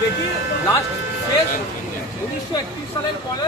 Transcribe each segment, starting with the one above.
দেখি লাস্ট শেষ 1931 সালের পরে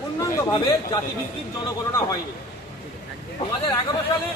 পূর্ণাঙ্গভাবে জাতিভিত্তিক জনগণনা হয়নি। 2011 সালে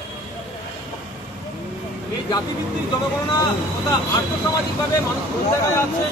এই জাতিভিত্তিক জনগণনা তথা আর্থসামাজিকভাবে মানুষ কোন জায়গায় আছে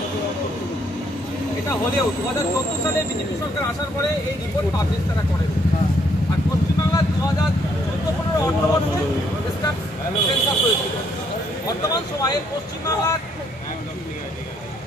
এটা হলেও 2014 সালে বিজেপি সরকার আসার পরে এই রিপোর্ট পাবলিশ তারা করে। আর পশ্চিমবাংলার 2014-15 অর্থবর্ষে সেন্সাস হয়েছিল। বর্তমান সময়ে পশ্চিমবাংলার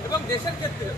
এবং দেশের ক্ষেত্রে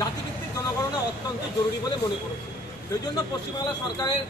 জাতিভিত্তিক জনগণনা অত্যন্ত জরুরি বলে মনে করেছি। সেই জন্য পশ্চিমবাংলা সরকারের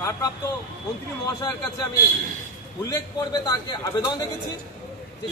ভারপ্রাপ্ত মন্ত্রী মহাশয়ের কাছে আমি উল্লেখ করবে তাকে আবেদন রেখেছি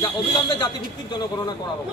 যে অবিলম্বে জাতিভিত্তিক জনগণনা করা হবে।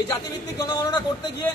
এই জাতিভিত্তিক জনগণনা করতে গিয়ে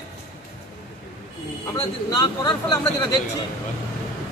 আমরা না করার ফলে আমরা যেটা দেখছি,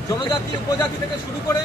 জনজাতি উপজাতি থেকে শুরু করে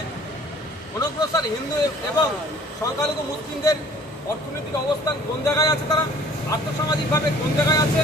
অনগ্রসর হিন্দু এবং সংখ্যালঘু মুসলিমদের অর্থনৈতিক অবস্থান কোন জায়গায় আছে, তারা আর্থসামাজিকভাবে কোন জায়গায় আছে,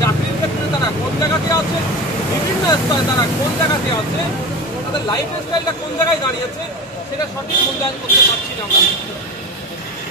চাকরির ক্ষেত্রে তারা কোন জায়গাতে আছে, বিভিন্ন স্তরে তারা কোন জায়গাতে আছে, তাদের লাইফ স্টাইলটা কোন জায়গায় দাঁড়িয়েছে সেটা সঠিক মূল্যায়ন করতে পারছি না আমরা।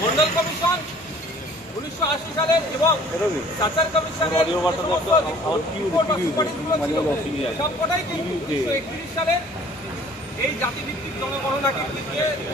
মন্ডল কমিশন 1980 সালে এবং সাচার কমিশনের সবকটাই কিন্তু 1931 সালে এই জাতিভিত্তিক জনগণনাকে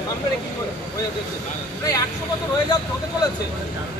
সামনে রেখে হয়ে গেছে। প্রায় 100 বছর হতে চলেছে,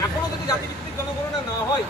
এখনো যদি জাতিভিত্তিক জনগণনা না হয়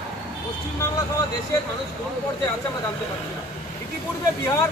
পশ্চিমবাংলা সহ দেশের মানুষ কোন পর্যায়ে আছে আমরা জানতে পারছি না। ইতিপূর্বে বিহার,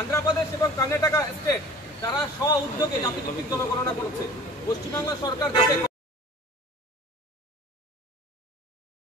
আন্ধ্রপ্রদেশ এবং কর্ণাটকা স্টেট তারা স্ব উদ্যোগে জাতিভিত্তিক জনগণনা করেছে। পশ্চিমবাংলা সরকার দেশে